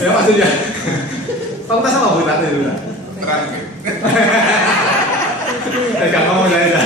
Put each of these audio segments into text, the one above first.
Ya maksudnya. Fakultas sama Bu tadi dulu. Terakhir. Enggak ngomong saya.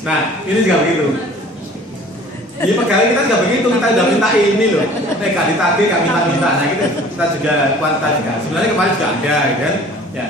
Nah, ini juga begitu. Di pegawai kita juga begitu, kita udah minta ini loh. Gak ditagih, gak minta-minta. Nah, kita juga kuantitas juga. Sebenarnya kemarin juga ada, kan? Ya.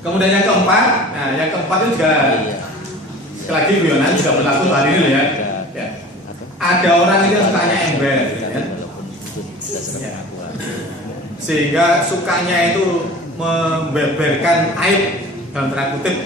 Kemudian yang keempat, nah yang keempat itu juga sekali lagi guyonan juga berlaku hari ini loh ya. Ya. Ada orang itu yang sukanya ember, ya. Ya. Sehingga sukanya itu membeberkan aib dalam tanda kutip,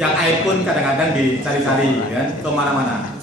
yang aib pun kadang-kadang dicari-cari, ya, kemana-mana.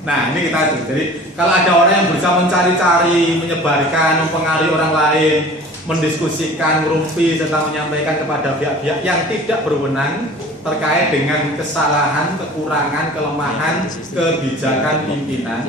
Nah ini kita, jadi kalau ada orang yang berusaha mencari-cari, menyebarkan, mempengaruhi orang lain, mendiskusikan, merumpi, serta menyampaikan kepada pihak-pihak yang tidak berwenang terkait dengan kesalahan, kekurangan, kelemahan, kebijakan pimpinan,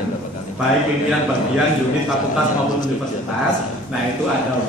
baik pimpinan bagian, unit, fakultas maupun universitas. Nah itu ada.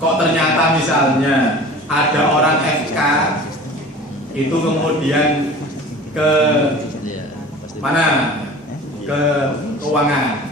Kok ternyata misalnya ada orang FK itu kemudian ke mana? Ke keuangan.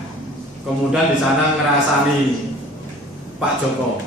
Kemudian di sana ngerasani Pak Joko.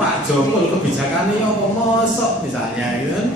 Pak Joko kebijakannya apa mosok misalnya gitu kan?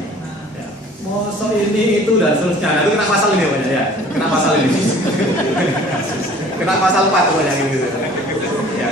Ya, mosok ini itu dan seterusnya. Nah, itu kena pasal ini pokoknya ya. Kena pasal ini. Kena pasal 4 pokoknya gitu. Ya.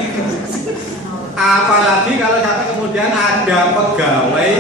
Apalagi kalau sampai kemudian ada pegawai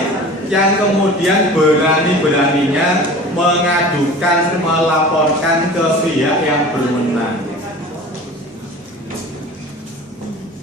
yang kemudian berani-beraninya mengadukan, melaporkan ke pihak yang berwenang.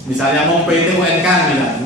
Misalnya mau PT UNK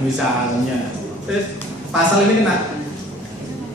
misalnya. Terus pasal ini kena.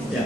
Ya.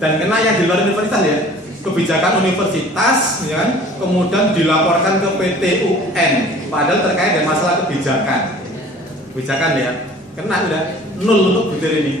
Dan kena yang di luar universitas ya. Kebijakan universitas ya kan, kemudian dilaporkan ke PT UN padahal terkait dengan masalah kebijakan. Kebijakan ya. Kena udah nol untuk butir ini.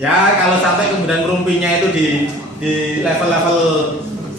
Ya kalau sampai kemudian merumpinya itu di level-level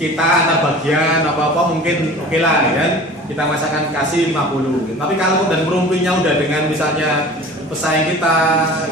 kita antar bagian apa-apa mungkin oke lah ya kan, kita masakan kasih 50. Tapi kalau kemudian merumpinya udah dengan misalnya pesaing kita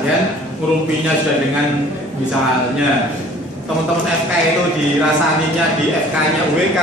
ya, merumpinya sudah dengan misalnya teman-teman FK itu dirasaninya di FK-nya WK,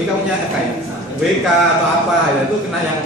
WK punya FK ya? WK atau apa ya itu kena yang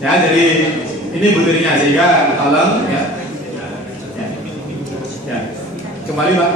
ya jadi ini butirnya sehingga tolong ya. Kembali Pak.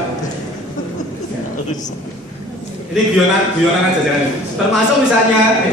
Ini guyonan aja jangan. Termasuk misalnya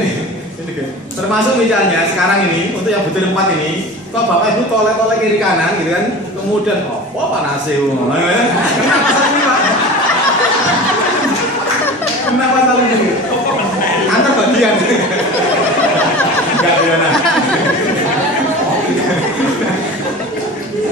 termasuk misalnya sekarang ini untuk yang butir 4 ini, kok Bapak Ibu tolek-tolek kiri kanan gitu kan, kemudian panas sih. Kenapa pasal ini Pak? Kenapa pasal ini? Antar bagian. Enggak guyonan.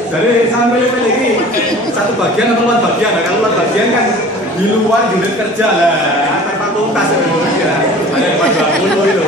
Jadi sampai pilih ini satu bagian atau luar bagian. Nah, kalau luar bagian kan di luar unit kerja lah, antar fakultas ya. Ada 20 itu.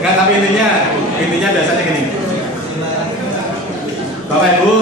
Enggak, tapi intinya dasarnya gini. Bapak Ibu,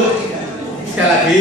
sekali lagi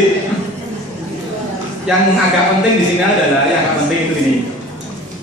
yang agak penting di sini adalah yang agak penting itu ini.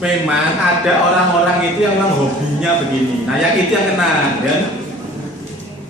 Memang ada orang-orang itu yang memang hobinya begini. Nah, yang itu yang kena, kan?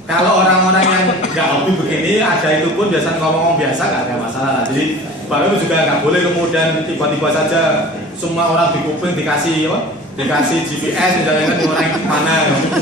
Kalau orang-orang yang nggak hobi begini, ada itu pun biasa ngomong biasa, nggak ada masalah. Jadi, baru juga nggak boleh kemudian tiba-tiba saja semua orang di kuping dikasih apa? Dikasih GPS misalnya kan orang yang mana,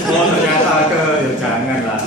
oh ternyata ke, ya jangan lah.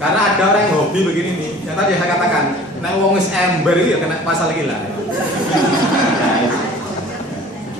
Karena ada orang yang hobi begini nih. Yang tadi saya katakan, nah wong wis ember itu ya kena pasal lagi lah.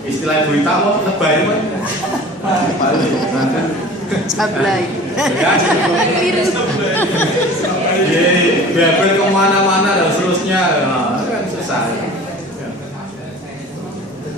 Istilah berita mau lebay kan? Sablay. Jadi beber kemana-mana dan seterusnya, kan susah.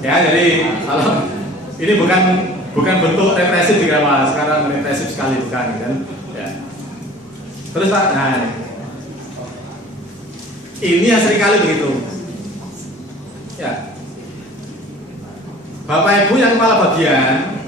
Ya jadi kalau ini bukan bentuk represif juga Mas, sekarang represif sekali bukan kan? Ya. Terus Pak, nah ini yang seringkali begitu. Ya. Bapak Ibu yang kepala bagian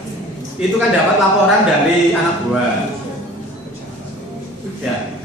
itu kan dapat laporan dari anak buah, ya,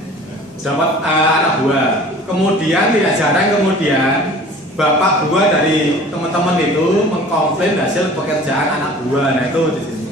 dapat anak buah. Kemudian tidak jarang kemudian bapak buah dari teman-teman itu mengkomplain hasil pekerjaan anak buah. Nah itu di sini.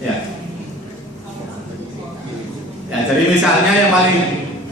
Ya. Ya, jadi misalnya yang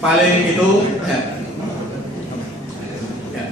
paling itu ya. Ya.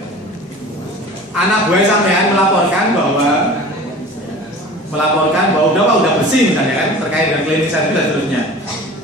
Anak buah sampean melaporkan bahwa udah bersih misalnya kan terkait dengan cleaning service dan seterusnya.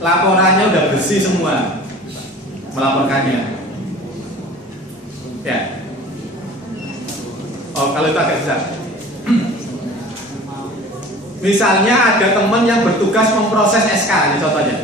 Laporannya udah bersih semua. Melaporkannya. Ya. Oh, kalau itu agak susah. Misalnya ada teman yang bertugas memproses SK, ini contohnya.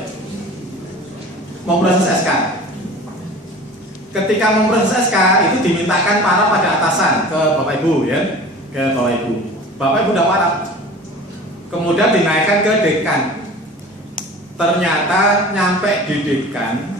Memproses SK. Ketika memproses SK itu dimintakan para pada atasan ke Bapak Ibu ya, ke Bapak Ibu. Bapak Ibu udah parah. Kemudian dinaikkan ke dekan. Ternyata nyampe di dekan,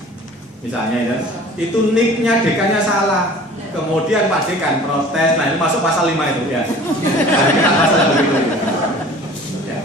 misalnya ya, itu nicknya dekannya salah. Kemudian Pak Dekan protes. Nah, ini masuk pasal 5 itu ya. Nah, kita pasal begitu. Ya.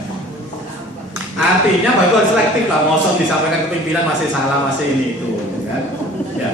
Artinya Bapak Ibu harus selektif lah. Mosok disampaikan ke pimpinan masih salah, masih ini itu, kan? Ya.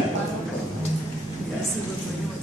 Ya.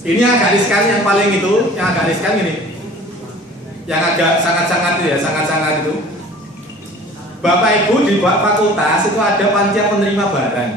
Ini agak riskan yang paling itu, yang agak riskan ini. Yang agak sangat-sangat itu ya, sangat-sangat itu. Bapak Ibu di fakultas itu ada panitia penerima barang.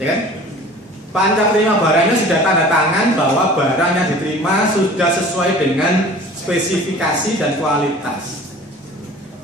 Ya kan? Panitia penerima barangnya sudah tanda tangan bahwa barang yang diterima sudah sesuai dengan spesifikasi dan kualitas.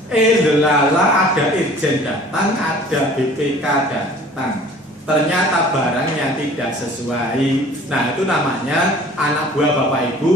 Delala ada irjen datang, ada BPK datang. Ternyata barang yang tidak sesuai. Nah, itu namanya anak buah Bapak Ibu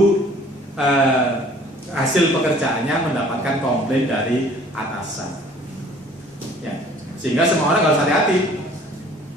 hasil pekerjaannya mendapatkan komplain dari atasan. Ya. Sehingga semua orang harus hati-hati.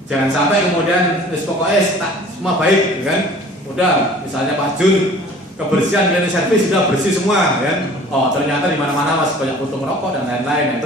Jangan sampai kemudian pokoknya semua baik, kan? Udah, misalnya Pak Jun kebersihan cleaning service sudah bersih semua, kan? Oh, ternyata di mana-mana masih banyak puntung rokok dan lain-lain.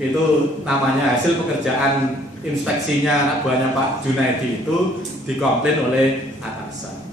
Itu namanya hasil pekerjaan inspeksinya anak buahnya Pak Junaidi itu dikomplain oleh atasan.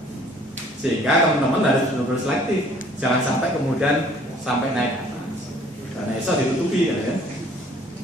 Sehingga teman-teman harus benar-benar selektif. Jangan sampai kemudian sampai naik atas. Karena itu ditutupi, kan?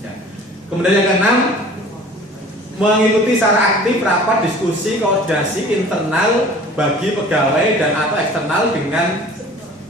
Ya. Kemudian yang keenam, mengikuti secara aktif rapat diskusi koordinasi internal bagi pegawai dan atau eksternal dengan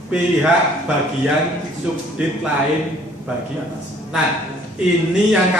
pihak bagian subdit lain bagi atas. Nah, ini yang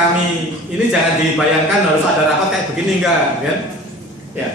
ini jangan dibayangkan harus ada rapat kayak begini, enggak, kan? Ya.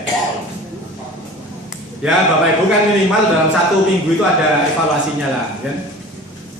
Ya, Bapak Ibu kan minimal dalam 1 minggu itu ada evaluasinya lah, kan?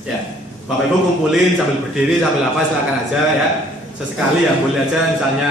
Ya, Bapak Ibu kumpulin sambil berdiri sambil apa silakan aja ya. Sesekali ya boleh aja misalnya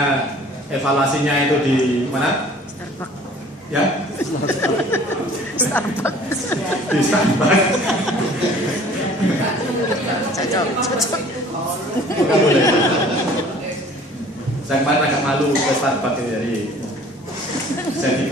evaluasinya itu di mana? Starbucks. Ya? Starbucks. Di Starbucks. Cocok. Bukan boleh. Saya kemarin agak malu ke Starbucks itu, jadi saya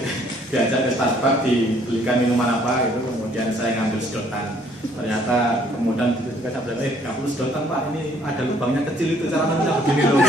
diajak ke Starbucks dibelikan minuman apa gitu, kemudian saya ngambil sedotan. Ternyata kemudian saya bilang, nggak perlu sedotan Pak, ini ada lubangnya kecil itu cara minumnya begini loh.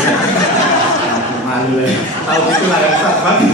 Malu ya, tahu gitu lah yang Starbucks.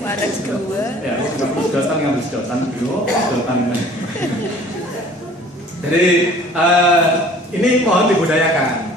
Marah juga. Ya, nggak perlu sedotan, ngambil sedotan dulu, sedotan. Jadi ini mohon dibudayakan.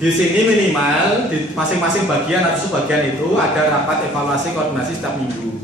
Di sini minimal di masing-masing bagian atau subbagian itu ada rapat evaluasi koordinasi setiap minggu.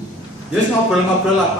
Jadi ngobrol-ngobrol lah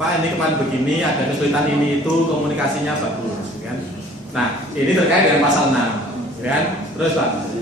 Pak ini kemarin begini, ada kesulitan ini itu, komunikasinya bagus, kan? Nah, ini terkait dengan pasal 6, kan? Terus Pak,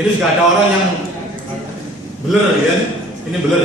ini juga ada orang yang beler, kan? Ini beler.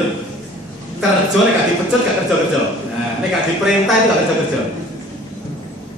Kerja nek dipecut gak kerja-kerja. Nah, nek gak diperintah itu gak kerja-kerja.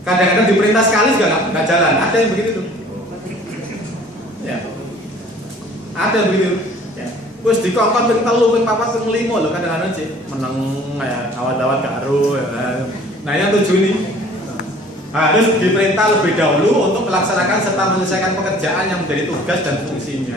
Kadang-kadang diperintah sekali juga nggak jalan. Ada yang begitu tuh. Ya. Ada yang begitu. Ya. Terus dikongkon ping 3, ping 4, ping 5 loh kadang-kadang sih meneng ya awat-awat karo ya. Nah, yang 7 ini harus diperintah lebih dahulu untuk melaksanakan serta menyelesaikan pekerjaan yang menjadi tugas dan fungsinya.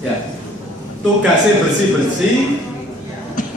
Ya. Tugasnya bersih-bersih.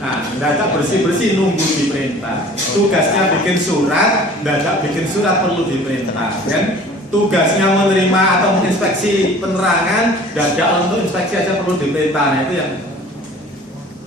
Nah, mendadak bersih-bersih nunggu diperintah. Tugasnya bikin surat, mendadak bikin surat perlu diperintah, kan? Tugasnya menerima atau menginspeksi penerangan, mendadak untuk inspeksi aja perlu diperintah. Nah, itu yang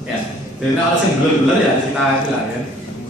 ya. Jadi orang yang beler-beler ya kita itulah, kan?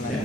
Ya.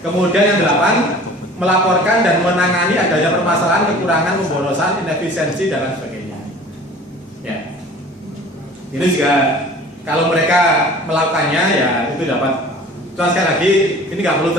Kemudian yang 8, melaporkan dan menangani adanya permasalahan, kekurangan, pemborosan, inefisiensi dan lain sebagainya. Ya. Ini juga kalau mereka melakukannya ya itu dapat. Cuma sekali lagi ini nggak perlu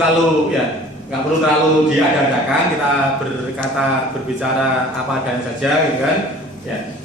terlalu diada-adakan, kita berbicara apa adanya saja gitu kan ya.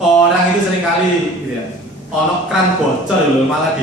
Orang itu seringkali gitu ya, ono keran bocor loh malah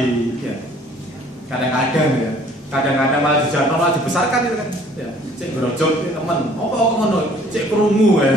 kadang-kadang ya, kadang-kadang malah dijarno malah dibesarkan gitu kan ya. Cek gerojok temen apa ngono cek krungu ya.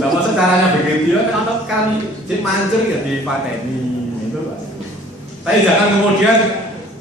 Lah masa caranya begitu ya kan cek mancur ya dipateni itu. Tapi jangan kemudian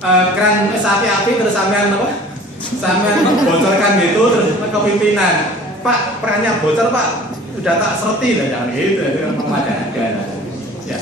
keran api terus sampean bocorkan gitu terus ke pimpinan. Pak, kerannya bocor Pak, udah tak serti lah, jangan gitu, itu kan memadakan. Ya.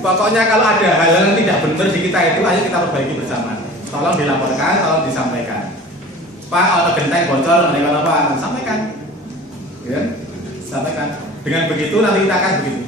Pokoknya kalau ada hal yang tidak benar di kita itu, ayo kita perbaiki bersama. Tolong dilaporkan, tolong disampaikan. Pak, ada genteng bocor, mereka apa? Sampaikan. Ya, sampaikan. Dengan begitu nanti kita akan begitu.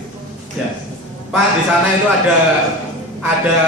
Ya. Pak, di sana itu ada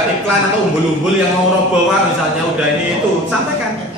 iklan atau umbul-umbul yang mau roboh Pak, misalnya udah ini itu, sampaikan.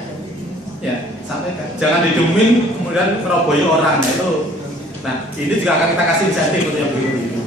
Ya, sampaikan. Jangan didemin kemudian merobohi orang itu. Nah, ini juga akan kita kasih insentif untuk yang begitu.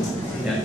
Ya.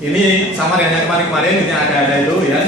Ini sama dengan yang kemarin-kemarin yang ada itu ya.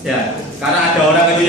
Ya, karena ada orang itu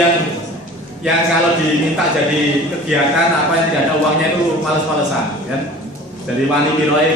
yang kalau diminta jadi kegiatan apa yang tidak ada uangnya itu males-malesan, kan? Jadi wani kiroe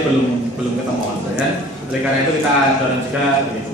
belum ketemu, ya. Oleh karena itu kita dorong juga begitu.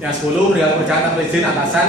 Yang 10 berikan pekerjaan tanpa izin atasan.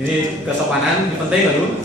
Ini kesopanan, ini penting lalu.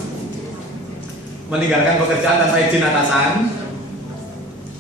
Meninggalkan pekerjaan tanpa izin atasan.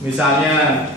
Misalnya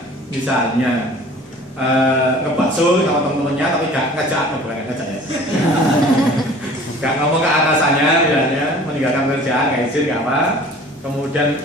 ngebakso sama temen-temennya tapi gak ngajak ya. Gak ngomong ke atasannya, misalnya meninggalkan pekerjaan, gak izin, gak apa. Kemudian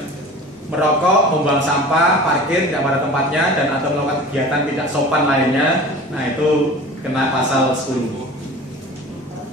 merokok, membuang sampah, parkir tidak pada tempatnya dan atau melakukan kegiatan tidak sopan lainnya, nah itu kena pasal 10.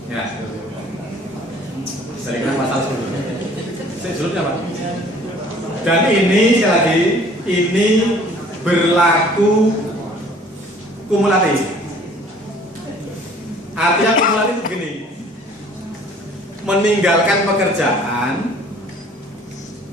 Ya, sering kena pasal 10. Sebelumnya Pak. Dan ini sekali lagi ini berlaku kumulatif. Artinya kumulatif begini. Meninggalkan pekerjaan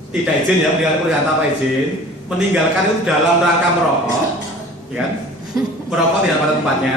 tidak izin ya, meninggalkan pekerjaan tanpa izin, meninggalkan itu dalam rangka merokok, ya kan? Merokok tidak pada tempatnya,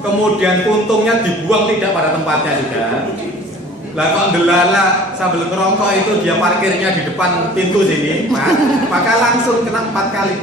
kemudian puntungnya dibuang tidak pada tempatnya juga. Lah kok delala sambil ngerokok itu dia parkirnya di depan pintu sini, maka langsung kena 4 kali.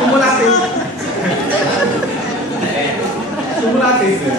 Kumulatif. Kumulatif ya.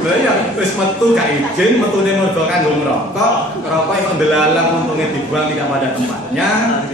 Lah ya wis metu gak izin, metune mergo kanggo ngerokok itu delala puntungnya dibuang tidak pada tempatnya.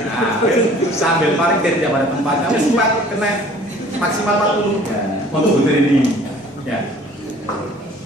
Nah, sambil parkir tidak pada tempatnya wis 4 kena maksimal 40. Ya, untuk butir ini. Ya.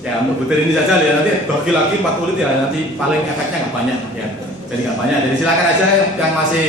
Ya, untuk butir ini saja ya, nanti bagi lagi 40 ya, nanti paling efeknya nggak banyak ya. Jadi nggak banyak. Jadi silakan aja yang masih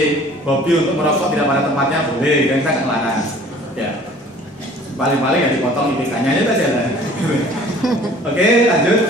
hobi untuk merokok tidak pada tempatnya boleh, dan kita nggak melarang. Ya. Paling-paling ya dipotong IPK-nya aja saja. Oke, lanjut.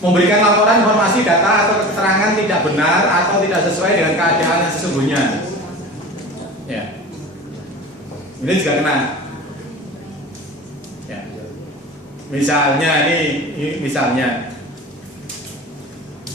Memberikan laporan informasi data atau keterangan tidak benar atau tidak sesuai dengan keadaan yang sesungguhnya. Ya. Ini juga kena. Ya. Misalnya misalnya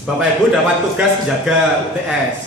Bapak Ibu dapat tugas jaga UTS.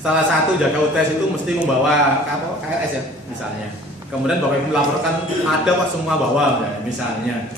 Salah satu jaga UTS itu mesti membawa KLS ya, misalnya. Kemudian Bapak Ibu melaporkan ada Pak semua bawa misalnya.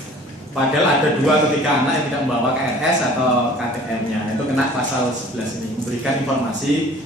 Padahal ada 2 atau 3 anak yang tidak membawa KLS atau KTM-nya. Itu kena pasal 11 ini, memberikan informasi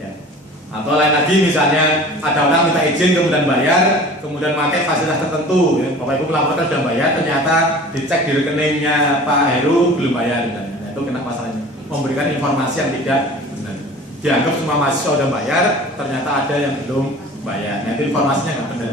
ya. Atau lain lagi misalnya ada orang minta izin kemudian bayar, kemudian pakai fasilitas tertentu, ya. Bapak Ibu melaporkan sudah bayar, ternyata dicek di rekeningnya Pak Heru belum bayar, nah, itu kena pasalnya, memberikan informasi yang tidak benar. Dianggap semua mahasiswa sudah bayar, ternyata ada yang belum bayar, nah itu informasinya nggak benar.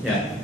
Ya,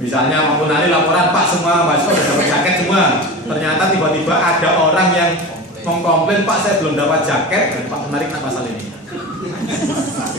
misalnya maupun nanti laporan Pak semua mahasiswa sudah dapat jaket semua, ternyata tiba-tiba ada orang yang mengkomplain Pak saya belum dapat jaket, dan Pak menarik kena pasal ini.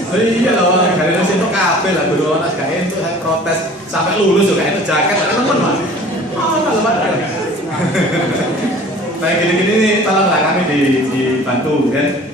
Oh iya loh, dari nasi itu kabel lah, guru anak gak itu saya protes sampai lulus juga itu jaket, ada teman Pak. Oh kalau Pak. Kayak gini-gini nih, tolonglah kami dibantu kan.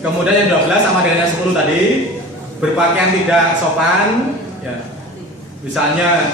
Kemudian yang 12 sama dengan yang 10 tadi, berpakaian tidak sopan, ya. Misalnya,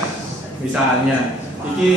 iki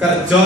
kerja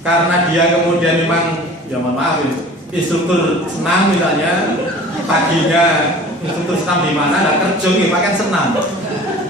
karena dia kemudian memang ya mohon maaf instruktur senam misalnya, paginya instruktur senam di mana, nah kerja nih pakai senam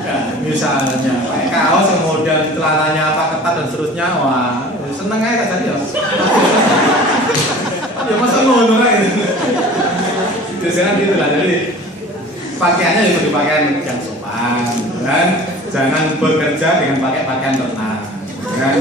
ya, misalnya pakai kaos kemudian celananya apa ketat dan seterusnya, wah seneng aja kan ya ya masa ngono kan biasanya gitu lah. Jadi pakaiannya juga dipakaian yang sopan kan, jangan bekerja dengan pakai pakaian ternak kan,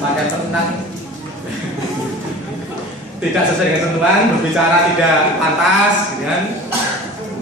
pakaian ternak tidak sesuai dengan ketentuan, berbicara tidak pantas gitu kan,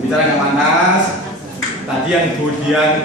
bicara nggak pantas. Tadi yang Budia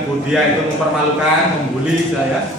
itu mempermalukan, membuli saya,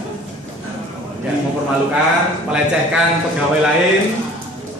yang mempermalukan, melecehkan pegawai lain,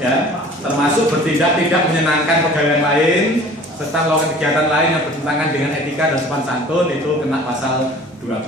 ya, termasuk bertindak tidak menyenangkan pegawai lain, serta melakukan kegiatan lain yang bertentangan dengan etika dan sopan santun, itu kena pasal 12.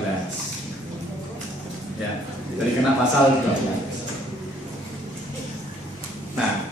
Ya, jadi kena pasal 12. Nah,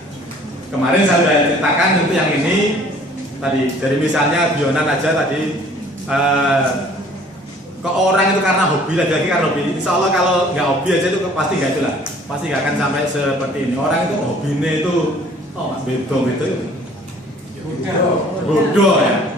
kemarin saya sudah ceritakan untuk yang ini tadi, dari misalnya Bionan aja tadi. Kok orang itu karena hobi lagi karena hobi. Insya Allah kalau nggak hobi aja itu pasti nggak itulah, pasti nggak akan sampai seperti ini. Orang itu hobinya itu bodoh ya,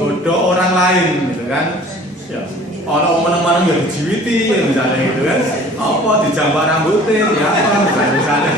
bodoh orang lain gitu kan. Ya, orang mana-mana yang dijiwiti ya, misalnya gitu kan. Apa dijambak rambutnya, ya apa misalnya.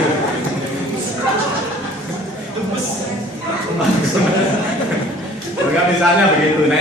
Misalnya begitu. Nah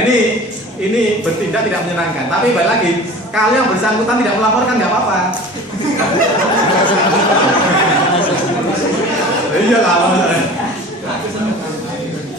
ini bertindak tidak menyenangkan. Tapi balik lagi, kalau yang bersangkutan tidak melaporkan nggak apa-apa. Iya lah.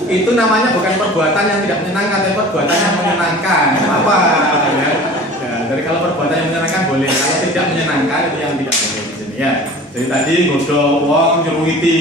Itu namanya bukan perbuatan yang tidak menyenangkan, tapi perbuatan yang menyenangkan. Apa? Ya. Jadi kalau perbuatan yang menyenangkan boleh, kalau tidak menyenangkan itu yang tidak boleh di sini ya. Jadi tadi ngodo wong nyuruhiti,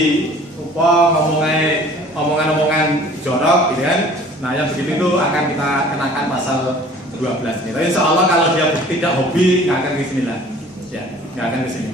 omongan-omongan jorok, gitu kan? Nah yang begitu itu akan kita kenakan pasal 12 ini. Tapi insya Allah kalau dia tidak hobi nggak akan ke sini lah, ya nggak akan ke sini.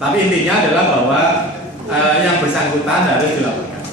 Tapi intinya adalah bahwa yang bersangkutan harus dilaporkan.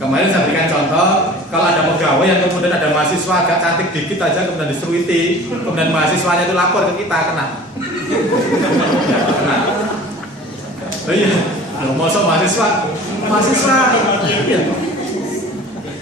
Kemarin saya berikan contoh, kalau ada pegawai yang kemudian ada mahasiswa agak cantik dikit aja kemudian diseruiti, kemudian mahasiswanya itu lapor ke kita, kena. Kena. Oh iya, masuk mahasiswa, iya.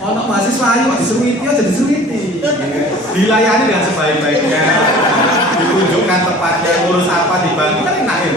Ono mahasiswa ayo disuruhiti aja disuruhiti. Dilayani dengan sebaik-baiknya. Ditunjukkan tempatnya, urus apa dibantu kan enak ya.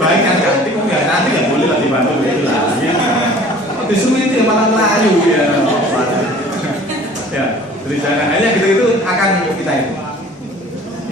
Baik kan cantik enggak nanti enggak boleh lah dibantu itu lah. Disuruhiti malah melayu ya. Ya, jadi jangan hanya gitu-gitu akan kita itu.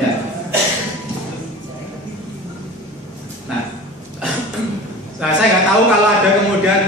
Ya. Nah, saya nggak tahu kalau ada kemudian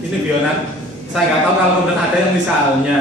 ini Bionan. Saya nggak tahu kalau kemudian ada yang misalnya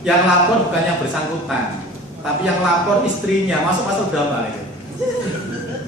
yang lapor bukan yang bersangkutan, tapi yang lapor istrinya, masuk pasal berapa itu?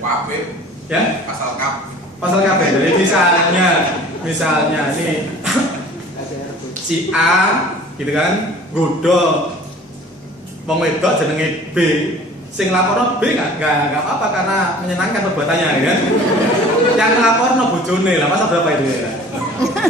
Wafid. Ya? Pasal kap. Pasal kap. Jadi misalnya ini si A, gitu kan, godo wong wedok jenenge B, sing laporno B nggak apa-apa karena menyenangkan perbuatannya, kan? Yang laporno bojone lah, pasal berapa itu ya?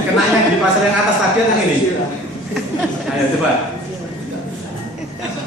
Kenanya di pasal yang atas tadi yang ini. Ayo coba.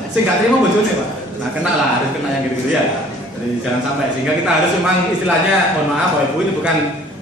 Sing gak terima bojone, Pak. Nah, kena lah, harus kena yang gitu-gitu ya. Jadi jangan sampai, sehingga kita harus memang istilahnya, mohon maaf Bapak Ibu, ini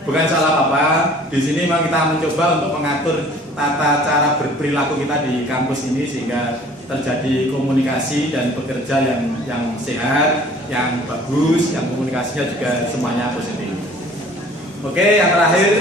bukan salah apa-apa. Di sini memang kita mencoba untuk mengatur tata cara berperilaku kita di kampus ini sehingga terjadi komunikasi dan bekerja yang sehat, yang bagus, yang komunikasinya juga semuanya positif. Oke, yang terakhir,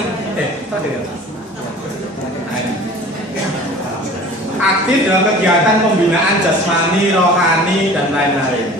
aktif dalam kegiatan pembinaan jasmani, rohani, dan lain-lain.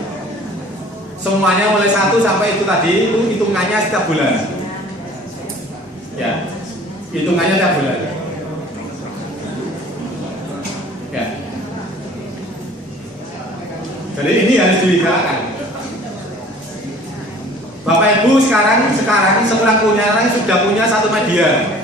Semuanya mulai 1 sampai itu tadi, itu hitungannya setiap bulan. Ya, hitungannya setiap bulan. Ya. Jadi ini harus digerakkan. Bapak Ibu sekarang sekurang-kurangnya sudah punya satu media.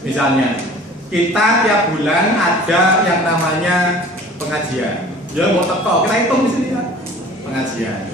Misalnya, kita tiap bulan ada yang namanya pengajian. Ya mau teko, kita hitung di sini ya. Pengajian.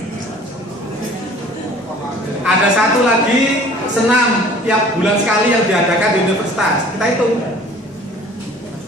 Ada satu lagi senam tiap bulan sekali yang diadakan di universitas. Kita hitung.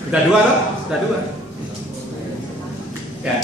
Sudah 2 toh? Sudah 2. Ya.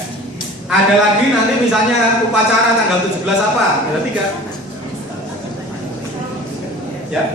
Ada lagi nanti misalnya upacara tanggal 17 apa? Ada 3. Ya.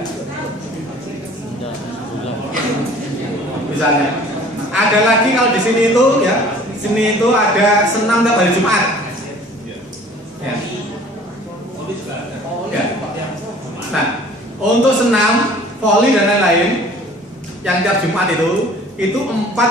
Misalnya, ada lagi kalau di sini itu ya, sini itu ada senam tiap hari Jumat. Ya. Ya. Nah, untuk senam, voli dan lain-lain yang tiap Jumat itu 4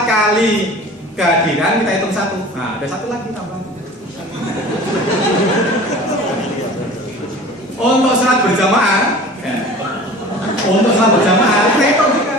kali kehadiran kita hitung 1. Nah, ada 1 lagi tambah. Untuk sholat berjamaah, ya. Untuk sholat berjamaah kita hitung juga.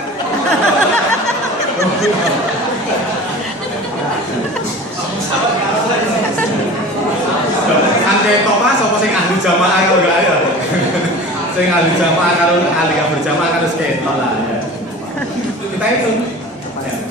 Ante topa sapa sing ahli jamaah kalau enggak ya. Sing ahli jamaah karo ahli yang berjamaah harus ketok lah ya. Kita hitung.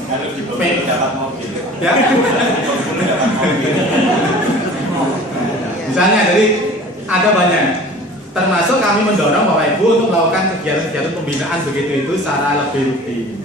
Kalau di pemain dapat mobil. Ya. Misalnya jadi ada banyak. Termasuk kami mendorong Bapak Ibu untuk melakukan kegiatan-kegiatan pembinaan begitu itu secara lebih rutin.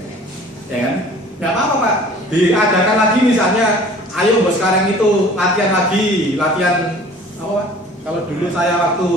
Ya kan? Enggak apa-apa, Pak. Diadakan lagi misalnya, ayo bos sekarang itu latihan lagi, latihan apa Pak? Kalau dulu saya waktu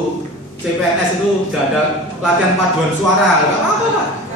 CPNS itu sudah ada latihan paduan suara, enggak apa-apa, Pak.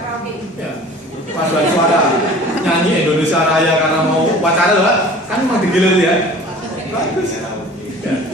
Ya. Paduan suara, nyanyi Indonesia Raya karena mau upacara loh, Pak. Kan memang digilir ya. Bagus. Ya.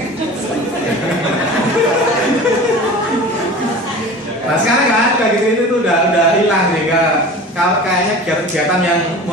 Nah sekarang kan kayak gitu itu udah hilang sehingga kayaknya kegiatan yang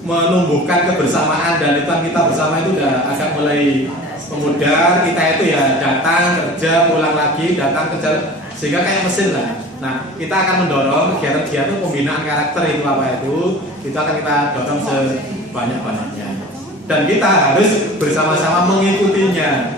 menumbuhkan kebersamaan dan itu kita bersama itu udah agak mulai memudar. Kita itu ya datang kerja pulang lagi datang kerja sehingga kayak mesin lah. Nah kita akan mendorong kegiatan-kegiatan pembinaan karakter itu apa itu kita dorong sebanyak-banyaknya dan kita harus bersama-sama mengikutinya.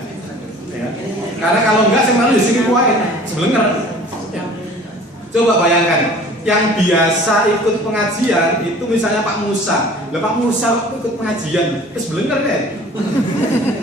Ya. Karena kalau enggak semuanya di sini kuain sebenarnya. Ya. Coba bayangkan yang biasa ikut pengajian itu misalnya Pak Musa. Lah Pak Musa ikut pengajian, terus bener deh.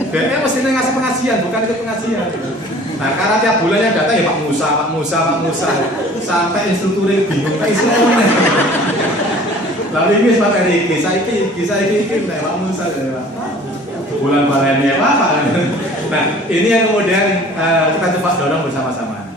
Dia mestinya ngasih pengajian, bukan ikut pengajian. Nah, karena tiap bulan yang datang ya Pak Musa. Sampai instrukturnya bingung, instrukturnya. Lalu ini sampai Riki, saya ini Pak Musa ya, Pak. Bulan balennya apa? Nah, ini yang kemudian kita coba dorong bersama-sama.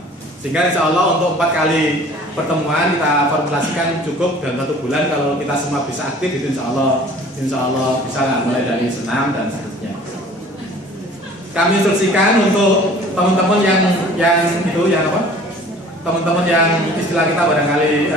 Sehingga insya Allah untuk 4 kali pertemuan kita formulasikan cukup dalam 1 bulan. Kalau kita semua bisa aktif itu insya Allah bisa lah, mulai dari senam dan seterusnya. Kami instruksikan untuk teman-teman yang teman-teman yang istilah kita barangkali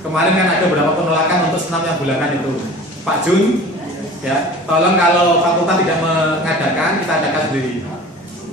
kemarin kan ada beberapa penolakan untuk senam yang bulanan itu. Pak Jun, ya, tolong kalau fakultas tidak mengadakan, kita adakan sendiri.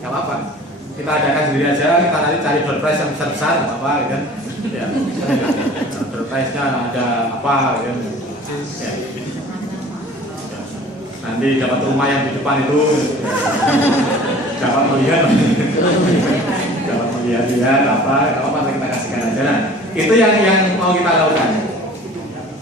Gak apa-apa. Kita adakan sendiri aja, kita nanti cari door prize yang besar-besar, apa kan? Ya, door prize-nya ada apa, kan? Ya. Nanti dapat rumah yang di depan itu, dapat melihat apa kita kasihkan aja. Nah, itu yang mau kita lakukan.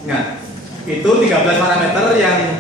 Nah, itu 13 parameter yang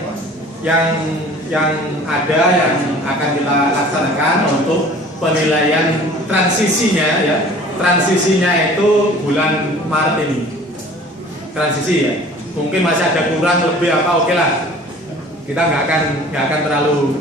ada yang akan kita laksanakan untuk penilaian transisinya ya. Transisinya itu bulan Maret ini. Transisi ya. Mungkin masih ada kurang lebih apa oke lah. Kita nggak akan terlalu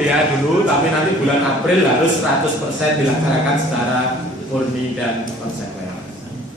lihat dulu, tapi nanti bulan April harus 100% dilaksanakan secara murni dan konsekuen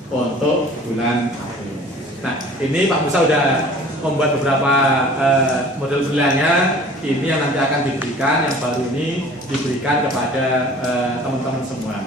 untuk bulan April. Nah, ini Pak Musa sudah membuat beberapa model penilaiannya. Ini yang nanti akan diberikan, yang baru ini diberikan kepada teman-teman semua.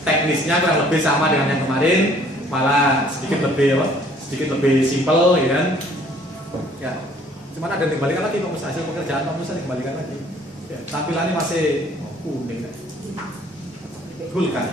Teknisnya kurang lebih sama dengan yang kemarin, malah sedikit lebih simpel, ya kan? Ya, cuma ada yang dikembalikan lagi Pak Musa, hasil pekerjaan Pak Musa dikembalikan lagi. Ya, tampilannya masih kuning, kan? Gulkan.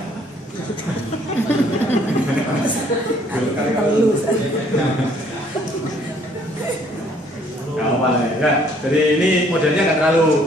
Ya, jadi ini modelnya nggak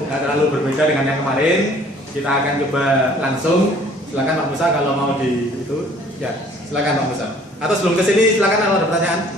terlalu berbeda dengan yang kemarin. Kita akan coba langsung. Silakan Pak Musa kalau mau di itu. Ya, silakan Pak Musa. Atau sebelum ke sini silakan kalau ada pertanyaan.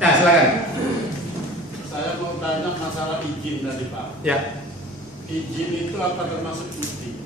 Ya, silakan. Saya mau tanya masalah izin tadi Pak. Ya. Izin itu apa termasuk cuti?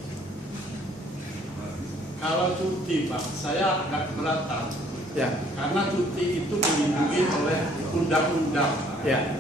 Kalau cuti Pak, saya agak keberatan. Ya. Karena cuti itu dilindungi oleh undang-undang. Ya.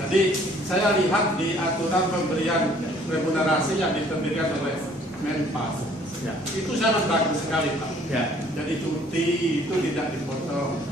Jadi saya lihat di aturan pemberian remunerasi yang diterbitkan oleh Menpas. Ya. Itu sangat bagus sekali Pak. Ya. Jadi cuti itu tidak dipotong.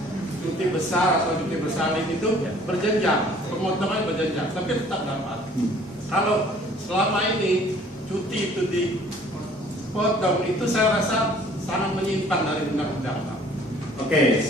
Cuti besar atau cuti bersalin itu berjenjang, pemotongan berjenjang, tapi tetap dapat. Kalau selama ini cuti itu dipotong, itu saya rasa sangat menyimpang dari undang-undang Pak. Oke,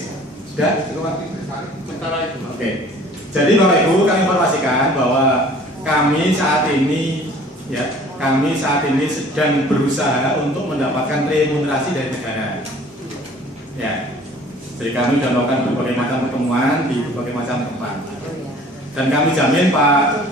sudah? Sementara itu Pak. Oke. Jadi Bapak Ibu, kami informasikan bahwa kami saat ini sedang berusaha untuk mendapatkan remunerasi dari negara. Ya. Jadi kami sudah melakukan berbagai macam pertemuan di berbagai macam tempat. Dan kami jamin Pak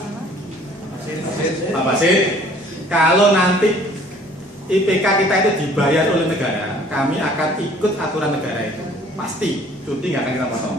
Basit, kalau nanti IPK kita itu dibayar oleh negara, kami akan ikut aturan negara itu. Pasti, cuti nggak akan kita potong.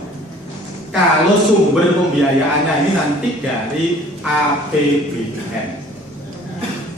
Kalau sumber pembiayaannya ini nanti dari APBN.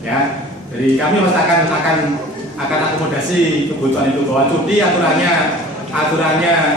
Ya, jadi kami pasti akan akomodasi kebutuhan itu, bahwa cuti aturannya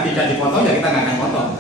tidak dipotong, ya kita nggak akan potong.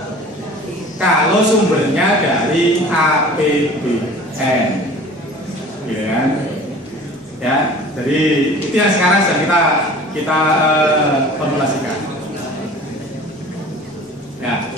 Kalau sumbernya dari APBN, gitu kan? Ya, jadi itu yang sekarang sedang kita formulasikan. Ya,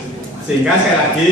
sehingga sekali lagi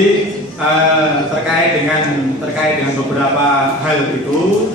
terkait dengan beberapa hal itu,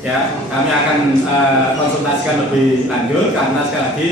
ya kami akan konsultasikan lebih lanjut, karena sekali lagi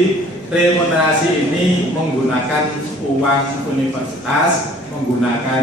remunerasi ini menggunakan uang universitas, menggunakan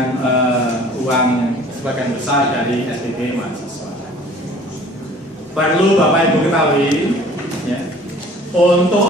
uang sebagian besar dari SPP mahasiswa. Perlu Bapak Ibu ketahui, ya, untuk